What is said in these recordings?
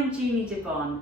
I'm Jeannie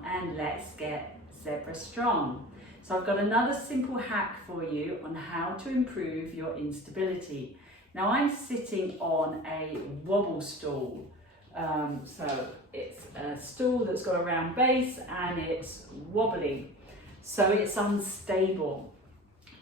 and let's get Zebra strong. So I've got another simple hack for you on how to improve your instability. Now I'm sitting on a wobble stool. So it's a stool that's got a round base and it's wobbly, so it's unstable.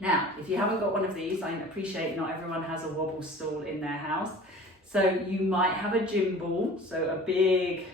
Now, if you haven't got one of these, I appreciate not everyone has a wobble stool in their house. So you might have a gym ball, so a big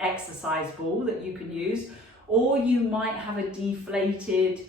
exercise ball that you can use, or you might have a deflated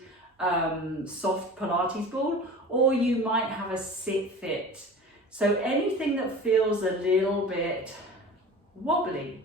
soft Pilates ball, or you might have a sit fit. So anything that feels a little bit wobbly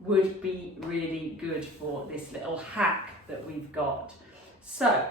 would be really good for this little hack that we've got. So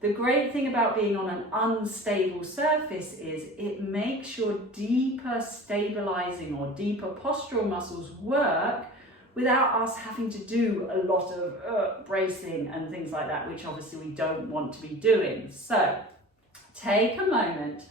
the great thing about being on an unstable surface is it makes your deeper stabilizing or deeper postural muscles work without us having to do a lot of bracing and things like that, which obviously we don't want to be doing. So take a moment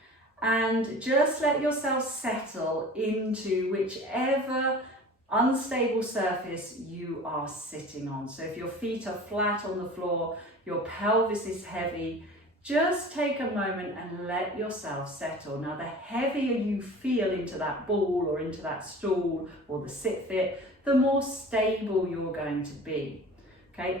and just let yourself settle into whichever unstable surface you are sitting on. So if your feet are flat on the floor, your pelvis is heavy, just take a moment and let yourself settle. Now, the heavier you feel into that ball or into that stool or the sit fit, the more stable you're going to be. Okay,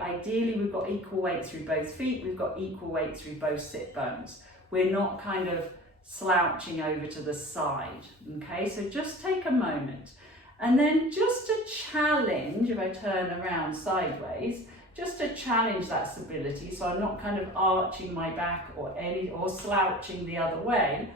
ideally we've got equal weight through both feet, we've got equal weight through both sit bones. We're not kind of slouching over to the side. Okay, so just take a moment. And then just to challenge, if I turn around sideways, just to challenge that stability, so I'm not kind of arching my back or slouching the other way,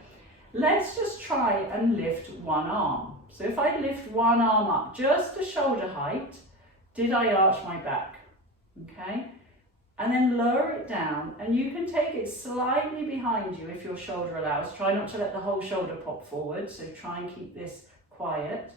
let's just try and lift one arm. So if I lift one arm up just to shoulder height, did I arch my back? Okay, and then lower it down, and you can take it slightly behind you if your shoulder allows. Try not to let the whole shoulder pop forward, so try and keep this quiet,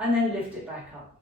and then lift it back up.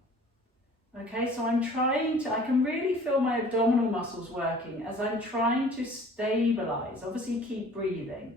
Okay, so I can really feel my abdominal muscles working as I'm trying to stabilize. Obviously keep breathing,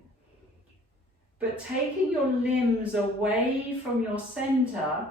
but taking your limbs away from your center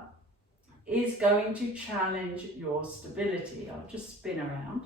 is going to challenge your stability. I'll just spin around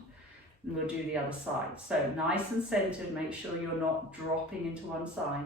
and we'll do the other side. So nice and centered, make sure you're not dropping into one side,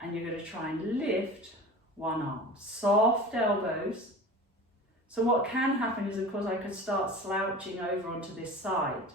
and you're going to try and lift one arm, soft elbows. So what can happen is, of course, I could start slouching over onto this side.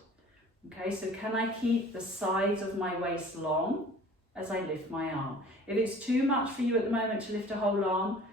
Okay, so can I keep the sides of my waist long as I lift my arm? If it's too much for you at the moment to lift a whole arm,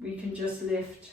we can just lift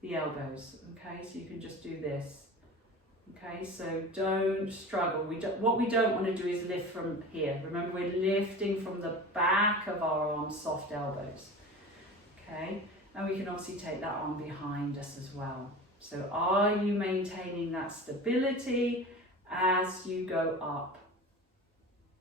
the elbows. Okay, so you can just do this. Okay, so don't struggle. What we don't want to do is lift from here. Remember, we're lifting from the back of our arms, soft elbows. Okay. And we can obviously take that arm behind us as well. So are you maintaining that stability as you go up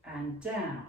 and down?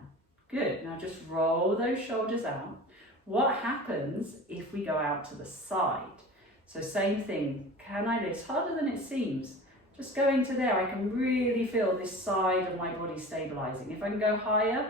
Good. Now just roll those shoulders out. What happens if we go out to the side? So same thing. Can I lift? It's harder than it seems. Just going to there, I can really feel this side of my body stabilizing. If I can go higher,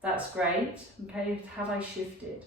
that's great. Okay, have I shifted?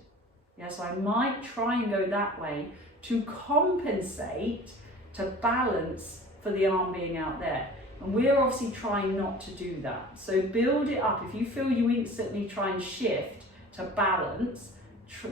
Yeah, so I might try and go that way to compensate, to balance for the arm being out there. And we're obviously trying not to do that. So build it up. If you feel you instantly try and shift to balance,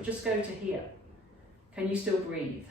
just go to here. Can you still breathe?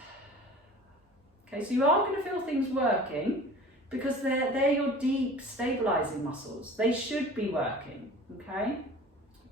Okay, so you are going to feel things working because they're your deep stabilizing muscles. They should be working, okay?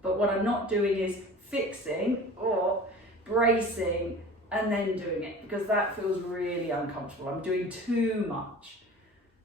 But what I'm not doing is fixing or bracing and then doing it, because that feels really uncomfortable. I'm doing too much.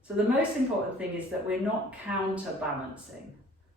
So the most important thing is that we're not counterbalancing.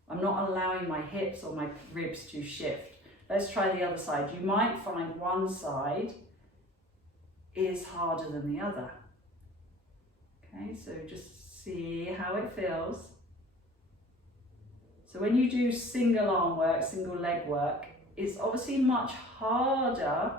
I'm not allowing my hips or my ribs to shift. Let's try the other side. You might find one side is harder than the other. Okay, so just see how it feels. So when you do single arm work, single leg work, it's obviously much harder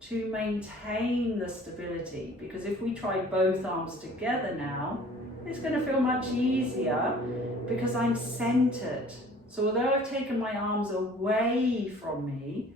to maintain the stability, because if we try both arms together now, it's going to feel much easier because I'm centered. So although I've taken my arms away from me,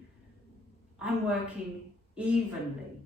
I'm working evenly.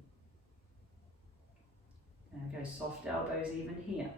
Those soft elbows even here.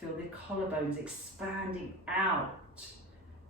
Feel the collarbones expanding out.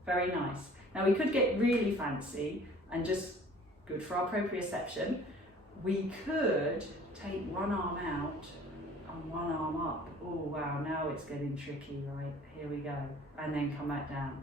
Very nice. Now we could get really fancy and just good for our proprioception. We could take one arm out and one arm up. Oh wow, now it's getting tricky, right? Here we go. And then come back down.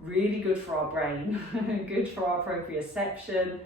Really good for our brain, good for our proprioception.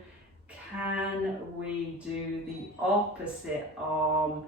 Can we do the opposite arm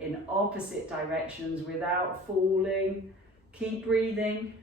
in opposite directions without falling? Keep breathing.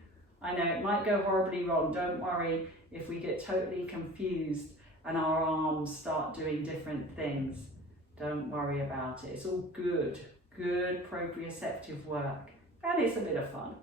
I know it might go horribly wrong. Don't worry if we get totally confused and our arms start doing different things. Don't worry about it. It's all good proprioceptive work, and it's a bit of fun.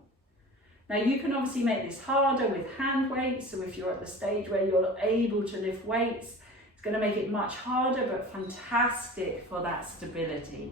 Now you can obviously make this harder with hand weights. So if you're at the stage where you're able to lift weights, it's going to make it much harder, but fantastic for that stability.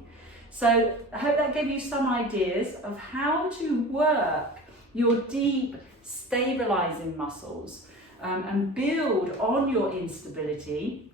So I hope that gave you some ideas of how to work your deep stabilizing muscles and build on your instability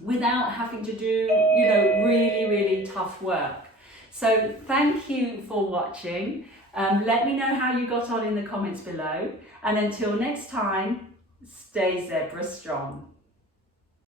without having to do, really tough work. So thank you for watching. Let me know how you got on in the comments below. And until next time, stay Zebra strong.